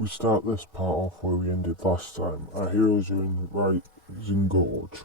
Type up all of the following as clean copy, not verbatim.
We start this part off where we ended last time. Our heroes are in Rising Gorge.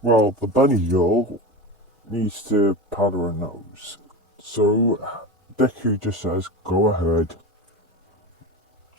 Well, the bunny girl needs to powder her nose. So Deku just says, go ahead.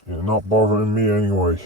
You're not bothering me anyway.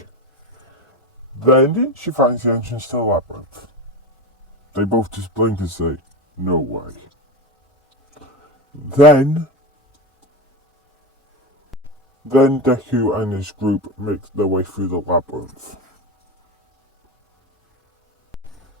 Then she finds the entrance to the labyrinth. They both just blink and say, no way. Then Deku and his group make their way through the labyrinth.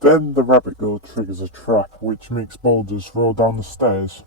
Then the rabbit girl triggers a trap which makes boulders roll down the stairs.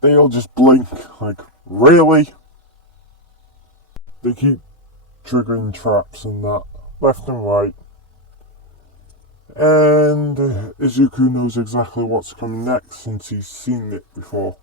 They all just blink, like, really? They keep triggering traps and that, left and right. And Izuku knows exactly what's coming next since he's seen it before.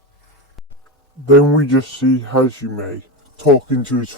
Then we just see Hajime talking to his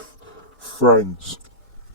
friends.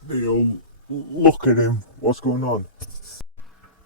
They all look at him. What's going on?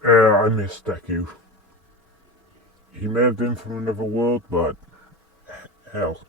I miss Deku. He may have been from another world, but hell,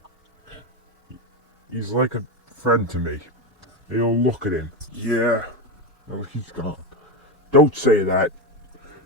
he's like a friend to me. They all look at him. Yeah, well, he's gone. Don't say that.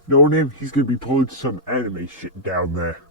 Knowing him, he's going to be pulling some anime shit down there.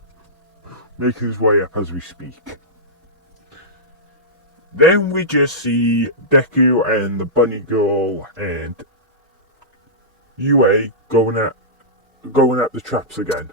Making his way up as we speak. Then we just see Deku and the bunny girl and Yue going at the traps again.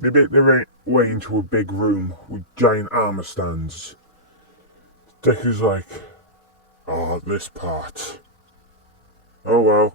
They make their way into a big room with giant armor stands. Deku's like, oh, this part. Oh well.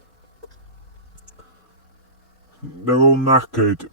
They're all knackered.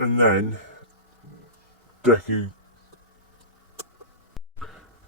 And then Deku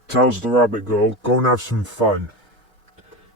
tells the rabbit girl, go and have some fun.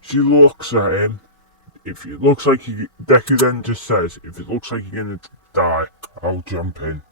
She looks at him. If it looks like Deku then just says, if it looks like you're gonna die, I'll jump in.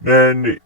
Then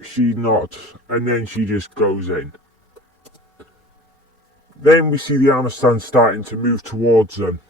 she nods, and then she just goes in. Then we see the armor stand starting to move towards them.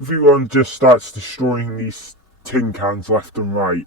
Everyone just starts destroying these tin cans left and right.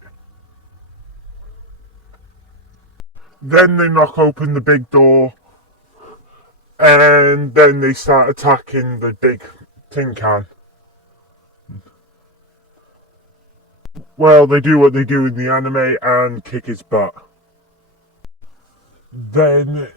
Then they knock open the big door, and then they start attacking the big tin can. Well, they do what they do in the anime and kick his butt. Then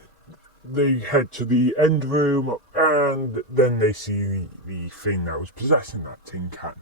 they head to the end room, and then they see the thing that was possessing that tin can.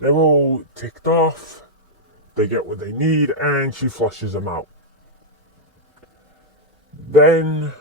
They're all ticked off, they get what they need, and she flushes them out. Then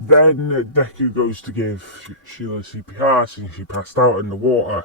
Deku goes to give Sheila CPR since she passed out in the water.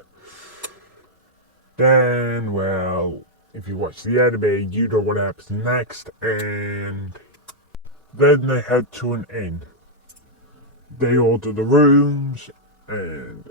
Then, well, if you watch the anime, you know what happens next, and then they head to an inn. They order the rooms, and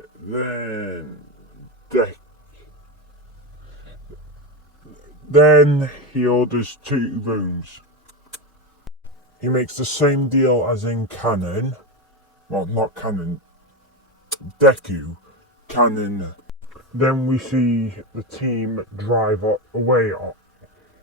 then he orders 2 rooms. He makes the same deal as in canon. Well, not canon. Deku. Canon. Then we see the team drive away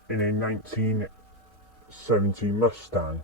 in a 1970 Mustang.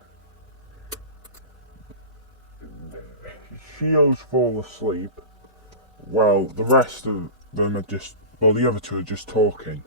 Shios fall asleep. Well, the rest of them are the other 2 are just talking.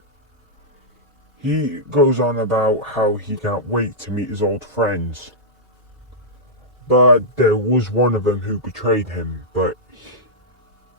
He goes on about how he can't wait to meet his old friends. But there was one of them who betrayed him, but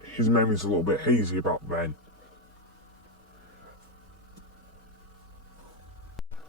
his memory's a little bit hazy about then.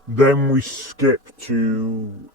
Then we skip to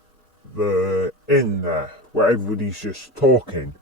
the inn there, where everybody's just talking.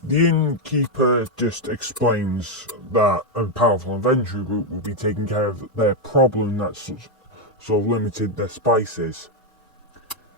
The innkeeper just explains that a powerful adventure group will be taking care of their problem that's sort of limited their spices.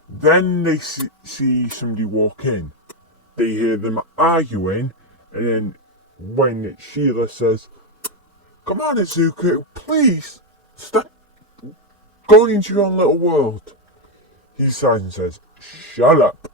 Then they see somebody walk in. They hear them arguing, and then when Sheila says, come on Izuku, please, stop going into your own little world. He sighs and says, shut up.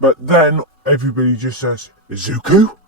But then everybody just says, Izuku?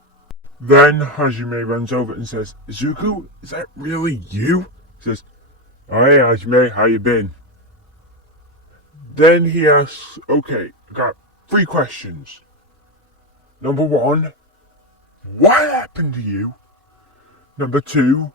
Then Hajime runs over and says, Izuku, is that really you? He says, oh hey Hajime, how you been? Then he asks, okay, I got 3 questions. Number 1, what happened to you? Number 2,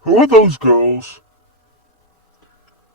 who are those girls?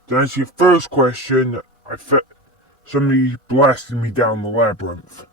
To answer your first question, somebody blasted me down the labyrinth.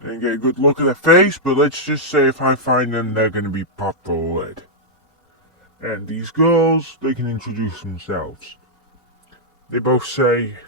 Didn't get a good look at their face, but let's just say if I find them, they're going to be popped the lid. And these girls, they can introduce themselves. They both say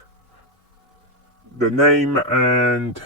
the name and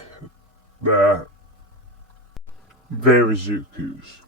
their Izuku's.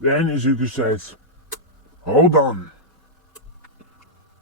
Then Izuku says, hold on.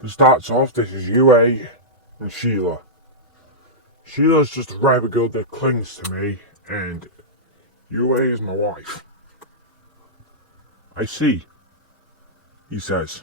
To start off, this is Yue and Sheila. Sheila's just a rabbit girl that clings to me, and Yue is my wife. I see, he says.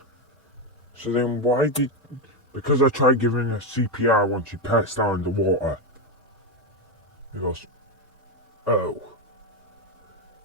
So then why did... Because I tried giving her CPR when she passed out in the water. He goes, oh.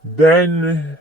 Then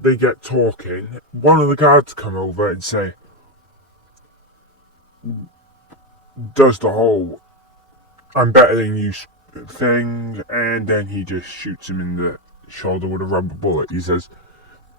they get talking. One of the guards come over and say, does the whole I'm better than you thing, and then he just shoots him in the shoulder with a rubber bullet. He says,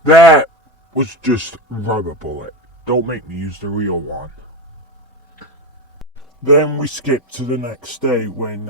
that was just rubber bullet. Don't make me use the real one. Then we skip to the next day when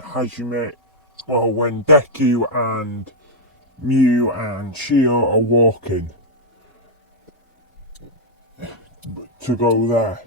when Deku and Mew and Shio are walking to go there.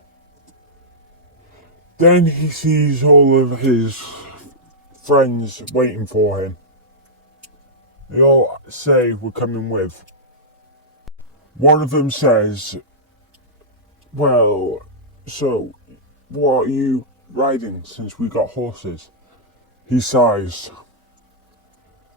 Then he sees all of his friends waiting for him. They all say we're coming with. One of them says, well, so what are you riding since we got horses? He sighs.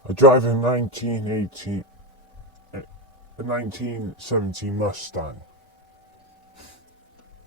I drive a 1970 Mustang.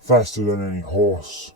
Faster than any horse.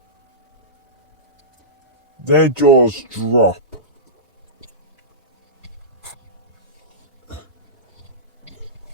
Their jaws drop.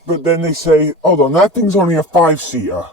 But then they say, hold on, that thing's only a 5-seater.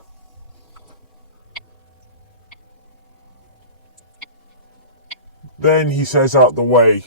Then he says out the way.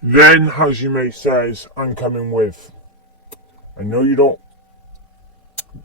Then Hajime says, I'm coming with. I know you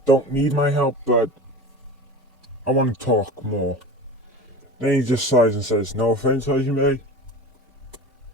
don't need my help, but I want to talk more. Then he just sighs and says, no offense, Hajime.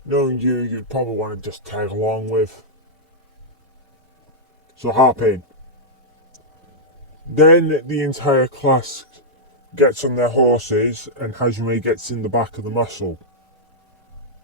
Knowing you, you'd probably want to just tag along with. So hop in. Then the entire class gets on their horses and Hajime gets in the back of the muscle.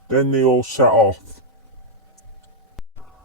Then they all set off.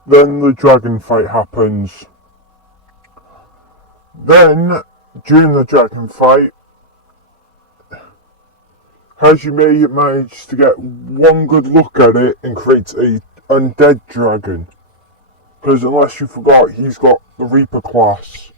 Then the dragon fight happens. Then, during the dragon fight, Hajime manages to get one good look at it and creates a undead dragon. Because unless you forgot, he's got the Reaper class.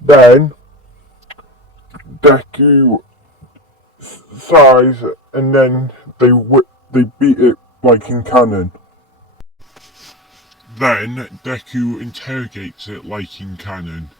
Then, Deku sighs and then they beat it like in canon. Then Deku interrogates it like in canon.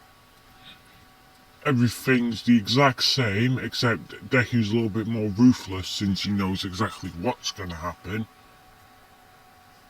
Everything's the exact same, except Deku's a little bit more ruthless since he knows exactly what's going to happen.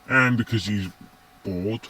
And because he's bored.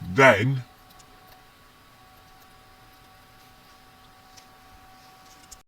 Then